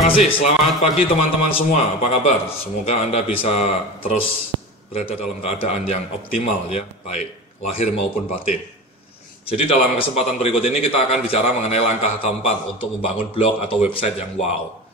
Terima kasih, selamat pagi teman-teman semua, apa kabar? Semoga Anda bisa terus berada dalam keadaan yang optimal ya, baik lahir maupun batin. Jadi dalam kesempatan berikut ini kita akan bicara mengenai langkah keempat untuk membangun blog atau website yang wow.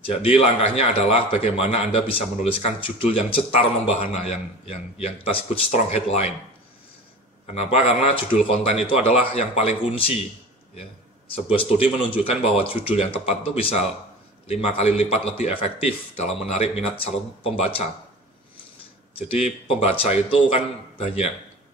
Jadi langkahnya adalah bagaimana Anda bisa menuliskan judul yang cetar membahana, yang kita sebut strong headline. Kenapa? Karena judul konten itu adalah yang paling kunci ya. Sebuah studi menunjukkan bahwa judul yang tepat itu bisa 5 kali lipat lebih efektif dalam menarik minat calon pembaca. Jadi pembaca itu kan banyak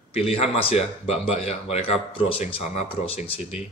pilihan mas ya, mbak-mbak ya, mereka browsing sana, browsing sini.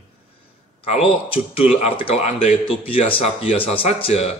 Kalau judul artikel Anda itu biasa-biasa saja,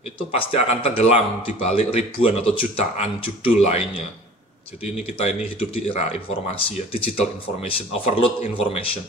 itu pasti akan tenggelam di balik ribuan atau jutaan judul lainnya. Jadi kita hidup di era informasi ya, digital information, overload information.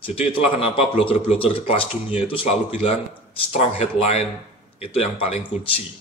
Jadi itulah kenapa blogger-blogger kelas dunia itu selalu bilang strong headline itu yang paling kunci.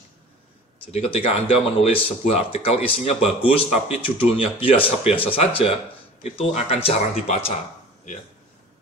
Jadi ketika Anda menulis sebuah artikel isinya bagus tapi judulnya biasa-biasa saja, itu akan jarang dibaca. Ya.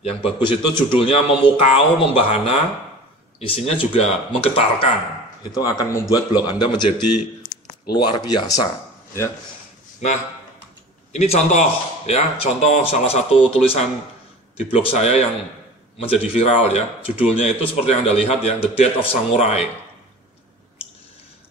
Yang bagus itu judulnya memukau, membahana, isinya juga menggetarkan. Itu akan membuat blog Anda menjadi luar biasa. Ya. Nah, ini contoh ya, contoh salah satu tulisan di blog saya yang menjadi viral ya, judulnya itu seperti yang Anda lihat ya, The Death of Samurai.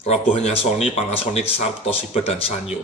Robohnya Sony, Panasonic, Sharp, Toshiba, dan Sanyo.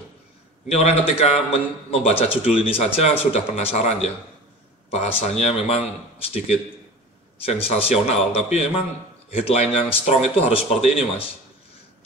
Ini orang ketika membaca judul ini saja sudah penasaran ya. Bahasanya memang sedikit sensasional, tapi memang headline yang strong itu harus seperti ini mas.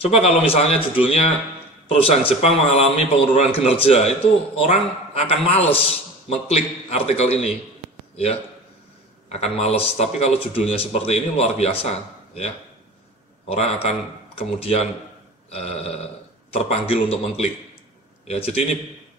Coba kalau misalnya judulnya perusahaan Jepang mengalami penurunan kinerja, itu orang akan males mengklik artikel ini. Ya, akan males. Tapi kalau judulnya seperti ini luar biasa ya, orang akan kemudian terpanggil untuk mengklik ya. Jadi ini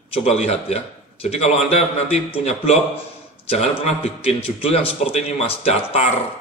coba lihat ya, jadi kalau Anda nanti punya blog, jangan pernah bikin judul yang seperti ini mas, datar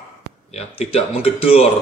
ya, tidak menggedor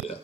ya.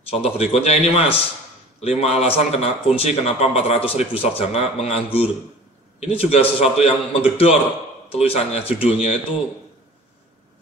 Contoh berikutnya ini mas, 5 alasan kunci kenapa 400.000 sarjana menganggur. Ini juga sesuatu yang menggedor. Tulisannya, judulnya itu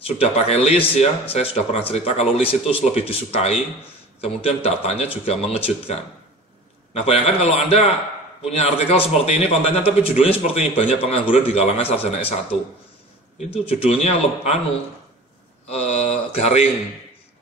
sudah pakai list ya, saya sudah pernah cerita kalau list itu lebih disukai, kemudian datanya juga mengejutkan. Nah bayangkan kalau Anda punya artikel seperti ini, kontennya tapi judulnya seperti ini, banyak pengangguran di kalangan sarjana S1, itu judulnya garing,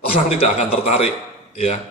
orang tidak akan tertarik ya.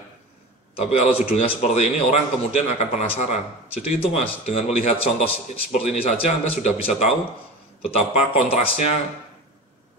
Tapi kalau judulnya seperti ini, orang kemudian akan penasaran. Jadi itu mas, dengan melihat contoh seperti ini saja Anda sudah bisa tahu betapa kontrasnya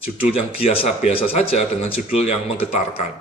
judul yang biasa-biasa saja dengan judul yang menggetarkan.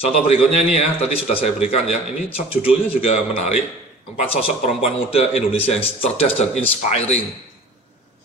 Contoh berikutnya ini ya, tadi sudah saya berikan ya, ini judulnya juga menarik, 4 sosok perempuan muda Indonesia yang cerdas dan inspiring.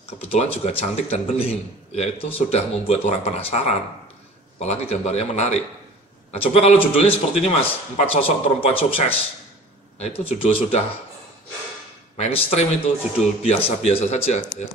Kebetulan juga cantik dan bening, yaitu sudah membuat orang penasaran, apalagi gambarnya menarik. Nah coba kalau judulnya seperti ini mas, 4 sosok perempuan sukses, nah itu judul sudah mainstream, itu judul biasa-biasa saja ya,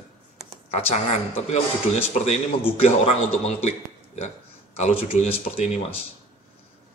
kacangan. Tapi kalau judulnya seperti ini menggugah orang untuk mengklik ya, kalau judulnya seperti ini mas.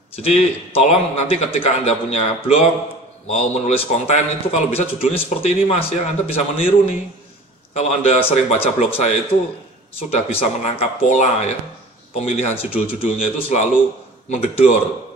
Jadi tolong nanti ketika Anda punya blog mau menulis konten itu kalau bisa judulnya seperti ini mas ya, Anda bisa meniru nih. Kalau Anda sering baca blog saya itu sudah bisa menangkap pola ya, pemilihan judul-judulnya itu selalu menggedor.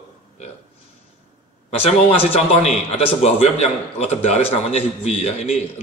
Nah saya mau ngasih contoh nih, ada sebuah web yang legendaris namanya Hipwi ya. Ini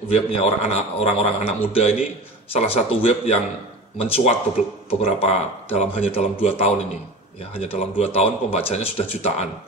webnya orang-orang anak muda, ini salah satu web yang mencuat beberapa hanya dalam 2 tahun ini. Ya, hanya dalam 2 tahun pembacanya sudah jutaan.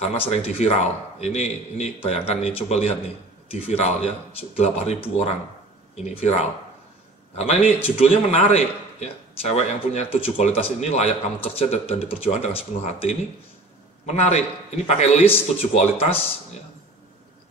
Karena sering di viral. Ini bayangkan nih, coba lihat nih, di viral ya, 8.000 orang ini viral. Karena ini judulnya menarik ya. Cewek yang punya 7 kualitas ini layak kamu kerja dan diperjuangkan dengan sepenuh hati, ini menarik. Ini pakai list 7 kualitas ya.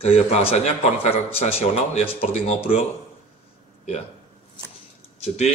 Gaya bahasanya konversasional ya, seperti ngobrol ya. Jadi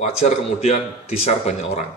wajar kemudian di-share banyak orang.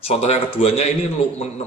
Contoh yang keduanya ini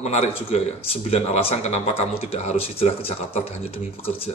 menarik juga ya, 9 alasan kenapa kamu tidak harus hijrah ke Jakarta hanya demi bekerja.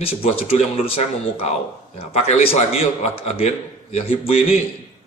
Ini sebuah judul yang menurut saya memukau ya. Pakai list lagi agen ya. Hipwi ini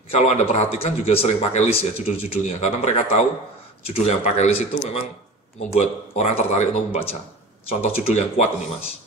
kalau Anda perhatikan juga sering pakai list ya judul-judulnya, karena mereka tahu judul yang pakai list itu memang membuat orang tertarik untuk membaca. Contoh judul yang kuat ini mas.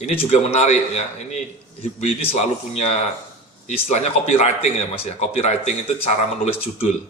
Ini juga menarik ya. Ini Hipwi ini selalu punya istilahnya copywriting ya Mas ya. Copywriting itu cara menulis judul.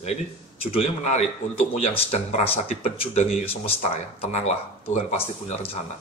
Ya ini judulnya menarik untukmu yang sedang merasa dipecundangi semesta ya. Tenanglah, Tuhan pasti punya rencana.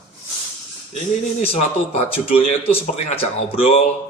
Ini suatu judulnya itu seperti ngajak ngobrol,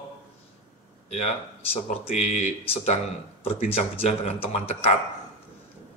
ya, seperti sedang berbincang-bincang dengan teman dekat.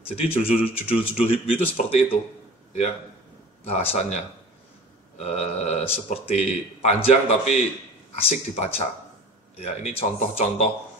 Jadi judul-judul Hibwi itu seperti itu, ya, bahasanya seperti panjang tapi asik dibaca. Ya, ini contoh-contoh.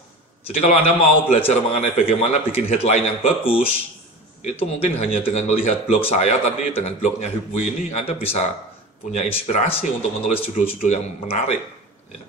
Jadi kalau Anda mau belajar mengenai bagaimana bikin headline yang bagus, itu mungkin hanya dengan melihat blog saya tadi, dengan blognya Hibwi ini Anda bisa punya inspirasi untuk menulis judul-judul yang menarik. Ya.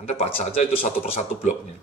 Anda baca aja itu satu persatu blognya.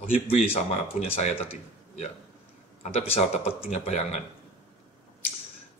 Hibwi sama punya saya tadi. Ya. Anda bisa dapat punya bayangan.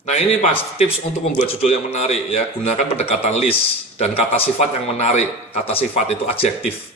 Nah ini pas tips untuk membuat judul yang menarik ya. Gunakan pendekatan list dan kata sifat yang menarik. Kata sifat itu adjektif.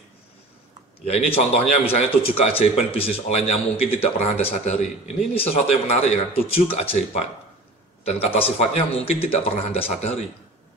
Ya ini contohnya misalnya 7 keajaiban bisnis online yang mungkin tidak pernah Anda sadari. Ini sesuatu yang menarik ya, 7 keajaiban. Dan kata sifatnya mungkin tidak pernah Anda sadari.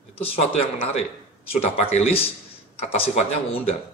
Itu sesuatu yang menarik. Sudah pakai list, kata sifatnya mengundang.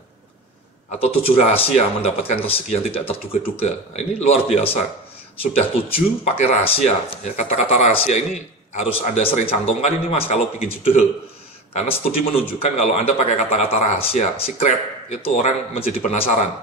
Atau 7 rahasia mendapatkan rezeki yang tidak terduga-duga. Nah, ini luar biasa. Sudah 7 pakai rahasia. Ya, kata-kata rahasia ini harus Anda sering cantumkan ini Mas kalau bikin judul. Karena studi menunjukkan kalau Anda pakai kata-kata rahasia, secret, itu orang menjadi penasaran.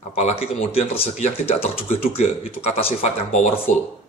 Apalagi kemudian rezeki yang tidak terduga-duga. Itu kata sifat yang powerful.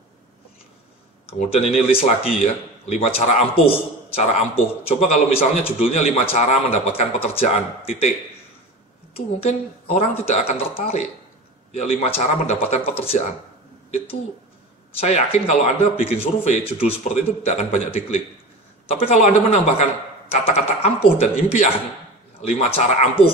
Kemudian ini list lagi ya. 5 cara ampuh. Cara ampuh. Coba kalau misalnya judulnya 5 cara mendapatkan pekerjaan, titik. Itu mungkin orang tidak akan tertarik. Ya 5 cara mendapatkan pekerjaan. Itu saya yakin kalau Anda bikin survei, judul seperti itu tidak akan banyak diklik. Tapi kalau Anda menambahkan kata-kata ampuh dan impian, 5 cara ampuh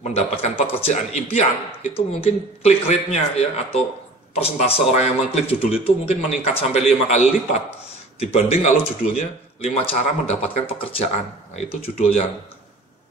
mendapatkan pekerjaan impian, itu mungkin klik rate-nya ya, atau persentase orang yang mengklik judul itu mungkin meningkat sampai 5 kali lipat. Dibanding kalau judulnya 5 cara mendapatkan pekerjaan. Nah, itu judul yang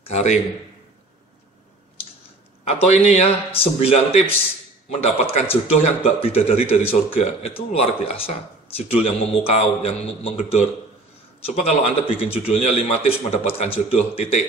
garing. Atau ini ya, 9 tips mendapatkan jodoh yang bak bidadari dari surga. Itu luar biasa. Judul yang memukau, yang menggedor. Coba kalau Anda bikin judulnya 5 tips mendapatkan jodoh, titik.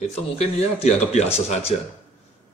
Itu mungkin ya dianggap biasa saja.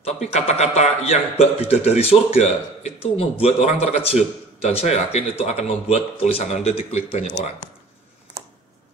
Tapi kata-kata yang bak bidadari surga, itu membuat orang terkejut. Dan saya yakin itu akan membuat tulisan Anda diklik banyak orang.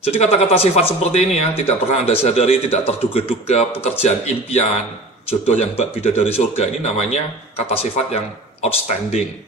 Jadi kata-kata sifat seperti ini ya, tidak pernah Anda sadari, tidak terduga-duga, pekerjaan impian, jodoh yang bak bidadari surga, ini namanya kata sifat yang outstanding.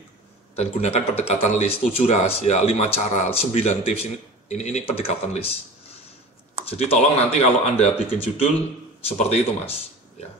Dan gunakan pendekatan list, 7 rahasia, 5 cara, 9 tips, ini pendekatan list. Jadi tolong nanti kalau Anda bikin judul seperti itu Mas. Ya.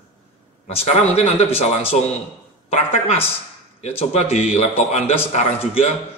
Nah sekarang mungkin Anda bisa langsung praktek Mas. Ya, coba di laptop Anda sekarang juga,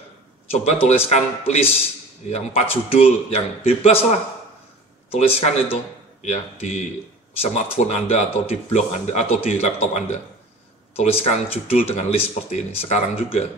coba tuliskan list ya, 4 judul yang bebas lah. Tuliskan itu ya di smartphone Anda atau di blog Anda atau di laptop Anda. Tuliskan judul dengan list seperti ini sekarang juga.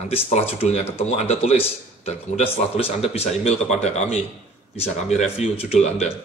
Nanti setelah judulnya ketemu Anda tulis, dan kemudian setelah tulis Anda bisa email kepada kami, bisa kami review judul Anda.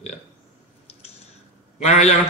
Ya. Nah yang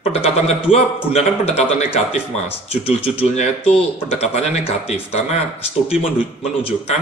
pendekatan kedua, gunakan pendekatan negatif Mas. Judul-judulnya itu pendekatannya negatif, karena studi menunjukkan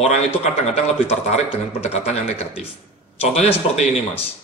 orang itu kadang-kadang lebih tertarik dengan pendekatan yang negatif. Contohnya seperti ini Mas.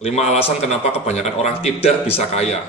5 alasan kenapa kebanyakan orang tidak bisa kaya.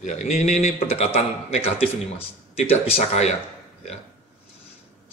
Ya, ini pendekatan negatif ini Mas. Tidak bisa kaya. Ya.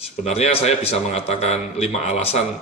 Sebenarnya saya bisa mengatakan 5 alasan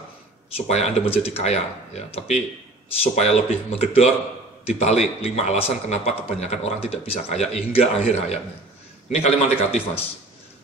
supaya Anda menjadi kaya. Ya, tapi supaya lebih menggedor, dibalik 5 alasan kenapa kebanyakan orang tidak bisa kaya hingga akhir hayatnya. Ini kalimat negatif Mas.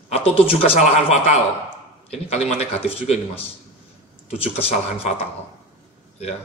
Atau 7 kesalahan fatal. Ini kalimat negatif juga ini Mas. 7 kesalahan fatal. Ya.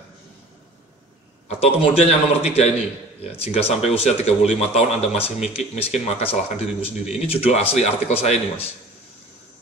Atau kemudian yang nomor 3 ini, ya, jika sampai usia 35 tahun Anda masih miskin maka salahkan dirimu sendiri. Ini judul asli artikel saya ini Mas.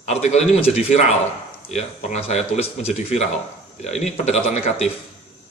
Artikel ini menjadi viral, ya, pernah saya tulis menjadi viral. Ya, ini pendekatan negatif.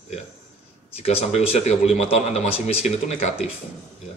Ya. Jika sampai usia 35 tahun Anda masih miskin itu negatif, ya.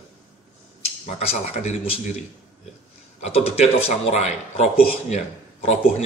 Maka salahkan dirimu sendiri. Ya. Atau The Death of Samurai, robohnya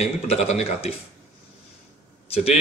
ini pendekatan negatif. Jadi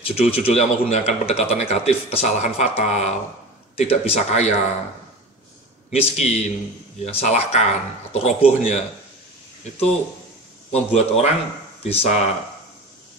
judul-judul yang menggunakan pendekatan negatif, kesalahan fatal, tidak bisa kaya, miskin, ya, salahkan, atau robohnya, itu membuat orang bisa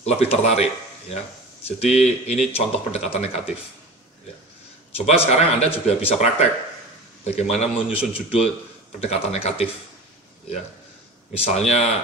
lebih tertarik. Ya. Jadi ini contoh pendekatan negatif. Coba sekarang Anda juga bisa praktek. bagaimana menyusun judul pendekatan negatif. Ya, misalnya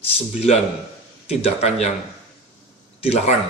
9 tindakan yang dilarang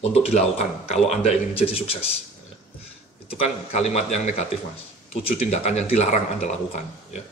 untuk dilakukan kalau Anda ingin menjadi sukses. Itu kan kalimat yang negatif, Mas. 7 tindakan yang dilarang Anda lakukan. Ya.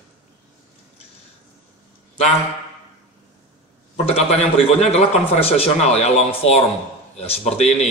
Nah, pendekatan yang berikutnya adalah konversasional, ya, long form, ya, seperti ini.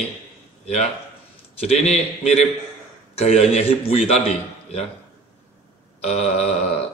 Ya, jadi ini mirip gayanya Hibwi tadi, ya.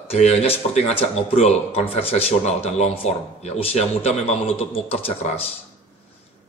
Gayanya seperti ngajak ngobrol, konversasional dan long form. Ya, usia muda memang menuntutmu kerja keras.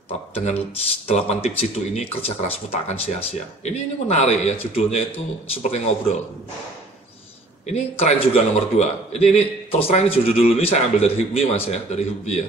Dengan 8 tips itu ini kerja kerasmu tak akan sia-sia. Ini menarik ya, judulnya itu seperti ngobrol. Ini keren juga nomor 2. Ini terus terang ini judul ini saya ambil dari Hibwi, Mas, ya, dari Hibwi, ya.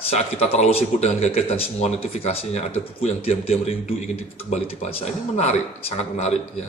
Saat kita terlalu sibuk dengan gadget dan semua notifikasinya, ada buku yang diam-diam rindu ingin kembali dibaca. Ini menarik, sangat menarik, ya.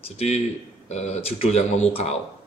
Jadi judul yang memukau.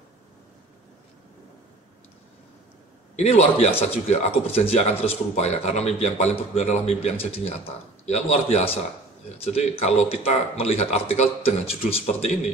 Ini luar biasa juga. Aku berjanji akan terus berupaya karena mimpi yang paling berguna adalah mimpi yang jadi nyata. Ya, luar biasa. Ya, jadi kalau kita melihat artikel dengan judul seperti ini,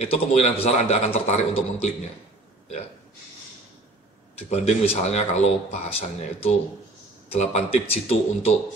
itu kemungkinan besar Anda akan tertarik untuk mengkliknya. Ya. Dibanding misalnya kalau bahasanya itu 8 tips jitu untuk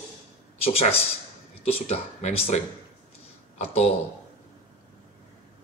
sukses, itu sudah mainstream. Atau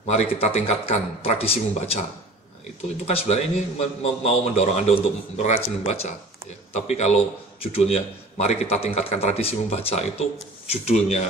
mari kita tingkatkan tradisi membaca. Nah, itu kan sebenarnya ini mau mendorong Anda untuk rajin membaca. Ya. Tapi kalau judulnya mari kita tingkatkan tradisi membaca, itu judulnya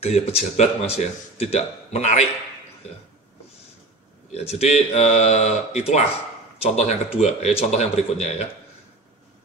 gaya pejabat, Mas, ya, tidak menarik. Ya, jadi itulah contoh yang kedua, contoh yang berikutnya, ya.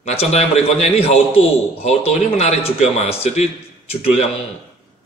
Nah, contoh yang berikutnya ini how to ini menarik juga, Mas. Jadi judul yang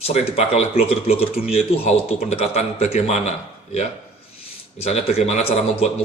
sering dipakai oleh blogger-blogger dunia itu how to, pendekatan bagaimana, ya. Misalnya bagaimana cara membuat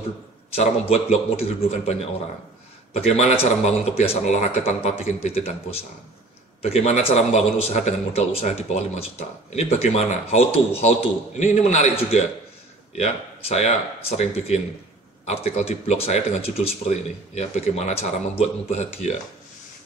blogmu dirindukan banyak orang. Bagaimana cara membangun kebiasaan olahraga tanpa bikin bete dan bosan. Bagaimana cara membangun usaha dengan modal usaha di bawah 5 juta. Ini bagaimana? How to. Ini menarik juga. Ya, saya sering bikin artikel di blog saya dengan judul seperti ini, ya, bagaimana cara membuatmu bahagia,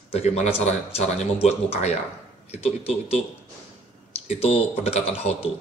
bagaimana caranya membuatmu kaya. Itu pendekatan how to.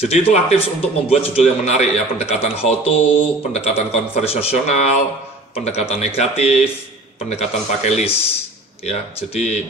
Jadi itulah tips untuk membuat judul yang menarik, ya, pendekatan how to, pendekatan konversasional, pendekatan negatif, pendekatan pakai list, ya. Jadi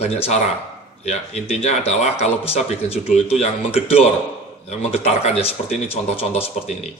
banyak cara, ya. Intinya adalah kalau bisa bikin judul itu yang menggedor, yang menggetarkan, ya, seperti ini, contoh-contoh seperti ini,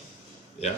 ya.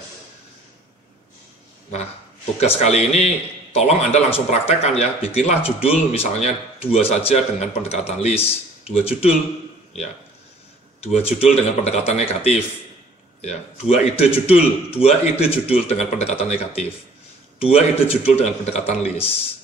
Nah, tugas kali ini tolong Anda langsung praktekkan, ya, bikinlah judul misalnya 2 saja dengan pendekatan list, 2 judul, ya, 2 judul dengan pendekatan negatif, ya, 2 ide judul dengan pendekatan negatif, 2 ide judul dengan pendekatan list,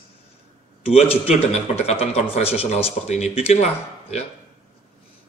2 judul dengan pendekatan konversasional seperti ini, bikinlah, ya.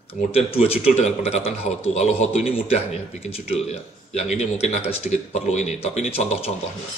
Kemudian 2 judul dengan pendekatan how to. Kalau how to ini mudah, ya, bikin judul, ya. Yang ini mungkin agak sedikit perlu ini, tapi ini contoh-contohnya.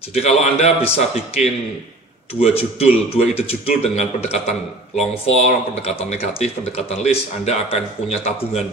Jadi kalau Anda bisa bikin 2 ide judul dengan pendekatan long form, pendekatan negatif, pendekatan list, Anda akan punya tabungan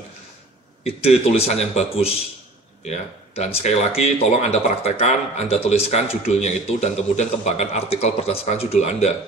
ide tulisan yang bagus, ya. Dan sekali lagi tolong Anda praktekkan, Anda tuliskan judulnya itu dan kemudian kembangkan artikel berdasarkan judul Anda.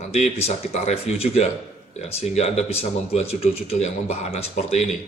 Nanti bisa kita review juga, ya, sehingga Anda bisa membuat judul-judul yang membahana seperti ini,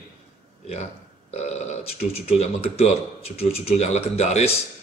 ya, judul-judul yang menggedor, judul-judul yang legendaris.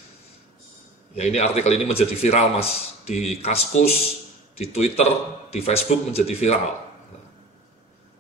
Ya, ini artikel ini menjadi viral, Mas, di Kaskus, di Twitter, di Facebook menjadi viral. Nah,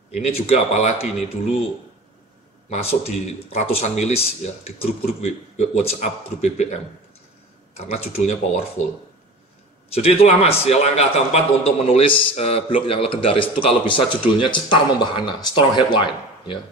ini juga apalagi ini dulu masuk di ratusan milis, ya, di grup-grup WhatsApp, grup BBM, karena judulnya powerful. Jadi itulah, Mas, ya, langkah keempat untuk menulis blog yang legendaris itu kalau bisa judulnya cetar membahana, strong headline, ya,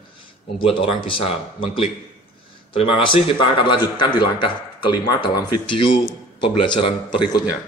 membuat orang bisa mengklik. Terima kasih, kita akan lanjutkan di langkah kelima dalam video pembelajaran berikutnya.